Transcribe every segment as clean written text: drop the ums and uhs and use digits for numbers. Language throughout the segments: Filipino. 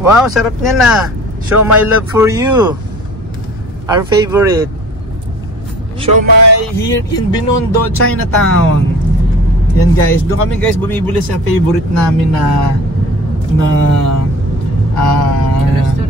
Wow, sarap niya na. Show my love for you. Our favorite. Show my here in Binondo, Chinatown. Yan guys, doon kami guys bumibili sa favorite namin na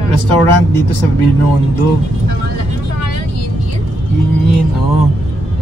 restaurant dito sa Binondo. Ang pangalan, Yin Yin? Yin Yin, oh.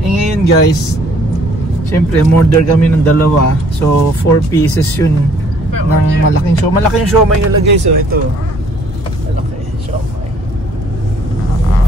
Eh ngayon guys, syempre order kami ng dalawa. So 4 pieces yun ng malaking show. Malaking show may nilagay. So ito. Malaki show.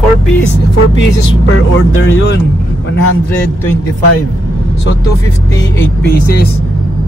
4 pieces per order yun. 125. So 250, 8 pieces.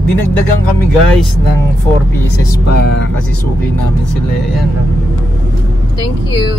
Dinagdagan kami guys ng 4 pieces pa kasi suki namin sila. Ayan. Thank you.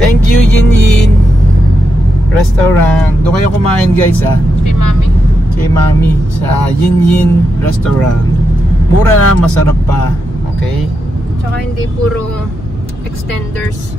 Thank you Yin Yin Restaurant. Doon kayo kumain guys Kay Mami. Kay Mami sa Yin Yin Restaurant. Mura na, masarap pa. Okay? Tsaka hindi puro extenders.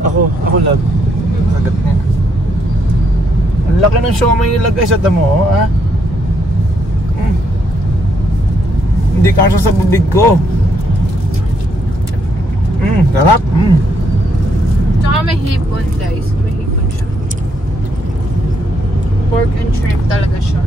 Ako love. Kagat na. Ang laki ng siomay nila guys. At mo, ha? Hindi kasya sa bubig ko. Sarap. Tsaka may hipon guys. May hipon siya. Pork and shrimp talaga siya.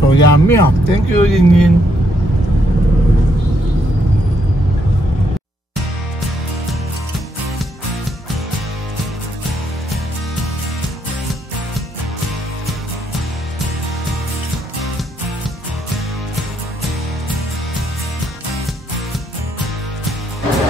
So yummy ah. Thank you Yin Yin.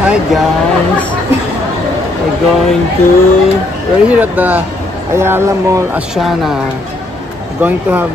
Hi guys, we're here at the Ayala Mall, Asiana. We're going to have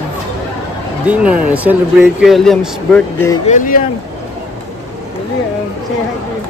dinner, celebrate Kuya Liam's birthday. Kuya Liam, say hi to you.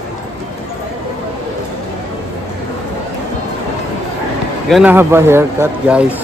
Gonna have a haircut guys.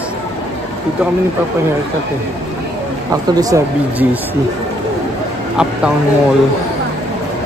Dito kami nagpapa-haircut eh. Actually sa BGC, Uptown Mall.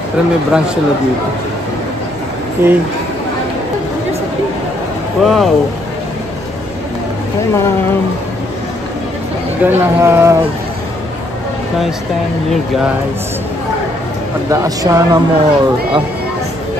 Pero may branch sila dito. Okay. Wow. Hi ma'am. Gonna have nice time here guys. At the Asiana Mall.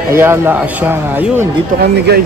Ayala Asiana. Ayun, dito kami guys.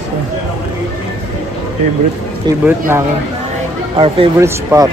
Favorite namin. Our favorite spot.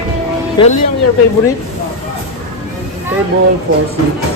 Tell them your favorite. Table for seats.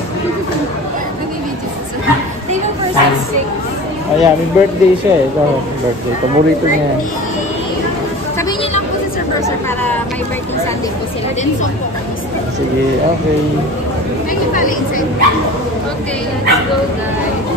Table for 6. Ayan, may birthday siya eh. Ito, birthday. Paborito niya. Sabihin niyo lang po sa server sir para may birthday Sunday po sila. Then so po. Sige, okay. May pala inside. Okay, let's go guys.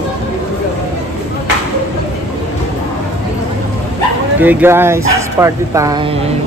Okay guys, it's party time.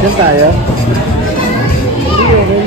Diyan tayo? Okay.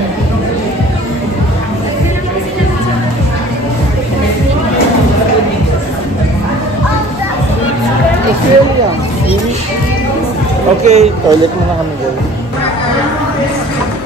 Okay, toilet muna kami guys.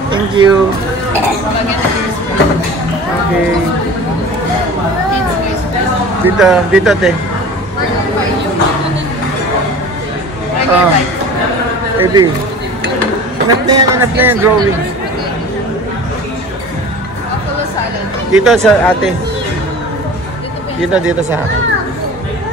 Thank you. Okay. Dito te. Ebi. Inap na yan, drawing. Dito sa ate. Dito sa akin.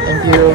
Thank you.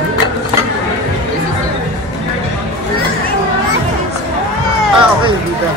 Okay, dito.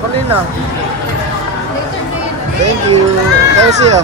Kunin na. Thank you. Kaya siya.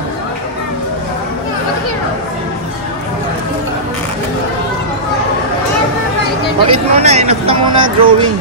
Bakit muna, enough na muna drawing.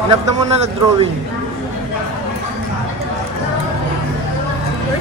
Enough na muna na drawing.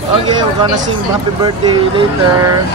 Okay, we're gonna sing happy birthday later.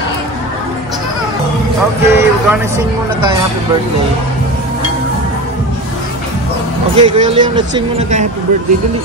Okay, we're gonna sing muna tayo happy birthday. Okay, Kuya Liam, let's sing muna tayo happy birthday. Dali.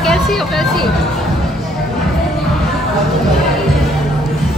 Kelsey o Kelsey?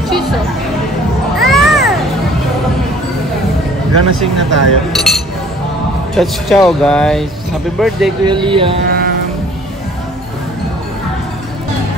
Chiso. Gonna sing na tayo. Ciao guys. Happy birthday Kuya Liam.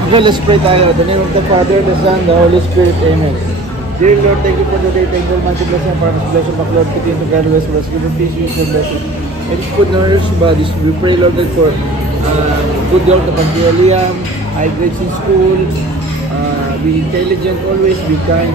Okay, let's pray tayo. In the name of the Father, the Son, the Holy Spirit. Amen. Dear Lord, thank you for today. Thank you, Almighty blessing for us. Blessing of Lord, continue to guide us. Give us peace, wisdom, blessing. And food nourish bodies. We pray, Lord, that for good health of Liam, high grades in school, be intelligent always, be kind,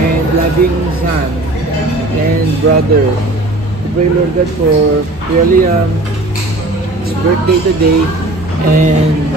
and loving son and brother. We pray, Lord God, for Liam, his birthday today, and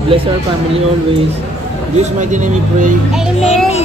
bless our family always. In Jesus' mighty name we pray. Amen.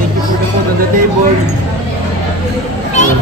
Thank you for the food on the table. Thank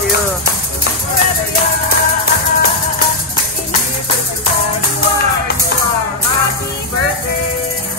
you.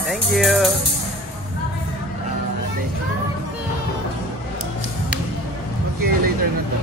Thank you. Okay, later nito.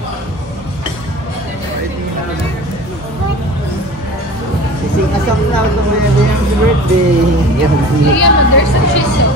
Sing a song now to my Liam's birthday. Liam, there's a chisel.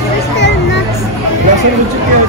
There's still nuts. Lasa yung chicken.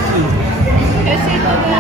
Kasi ito ba?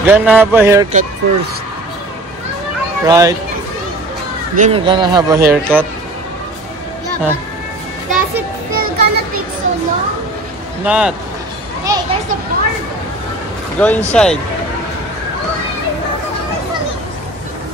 Gonna have a haircut first, right? Then we're gonna have a haircut. Yeah, but does it still gonna take so long? Not. Hey, there's a barber. Go inside.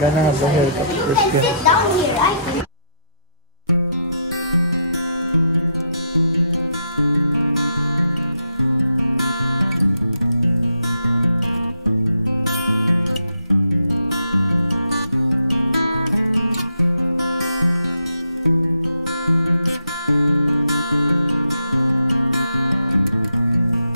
Gonna have a haircut You first. can sit down here. I can.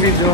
Video.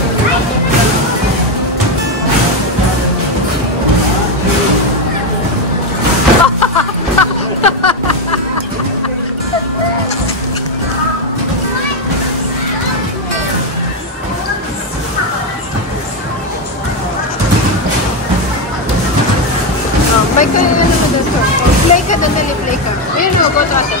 May kaya na naman doon, sir. Play ka doon, play ka. Ayun mo, go to atin.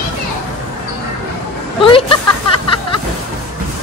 Uy!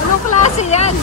Anong klase yan?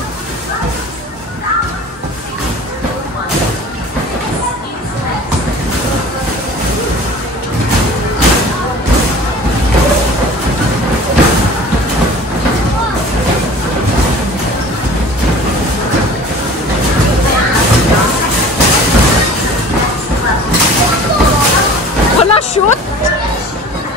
Wala shoot?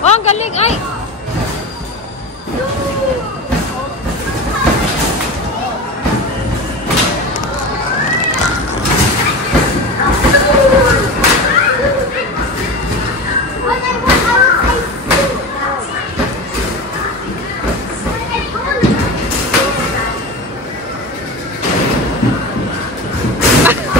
Oh, ang galing. Ay!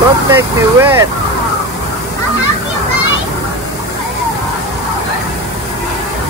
Don't make me wet. I'll help you guys.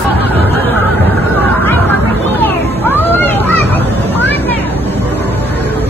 I'm over here. Oh my God, this is water.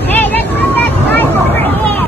Hey, let's put that guy over here.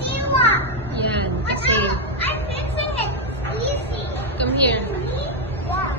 See what? Yan. Kasi, I'm fixing it. It's easy. come here. Yeah.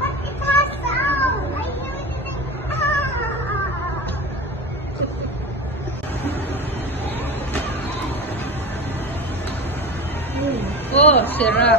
But it has sound. I hear it in the... Oh, sira.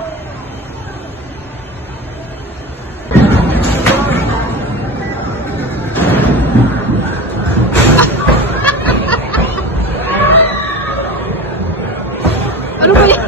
Ano ba yan?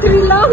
Trilaw.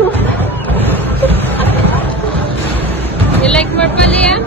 You like purple yan?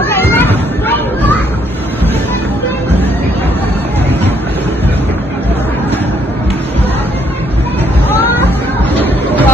Okay, next.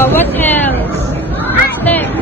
What else? What's next?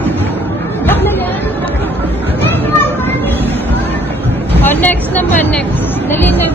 Oh, next naman, next. Dali na.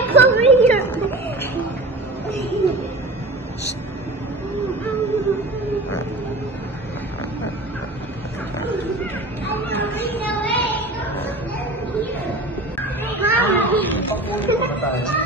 I'm over here.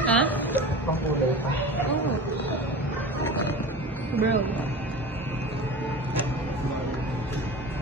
Ha? Pangkulay pa. Oh. Bro.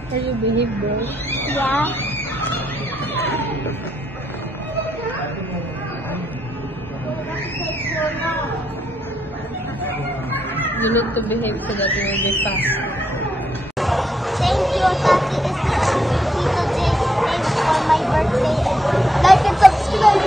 How you behave, bro? Yeah. You need to behave so that you will be fast. Thank you, Tati. This is Tito J's name for my birthday. Like and subscribe.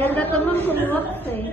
Ganda naman kumuwak eh.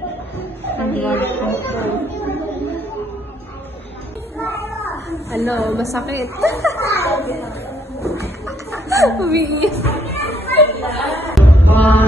Ano, masakit. Umiinis. Oh,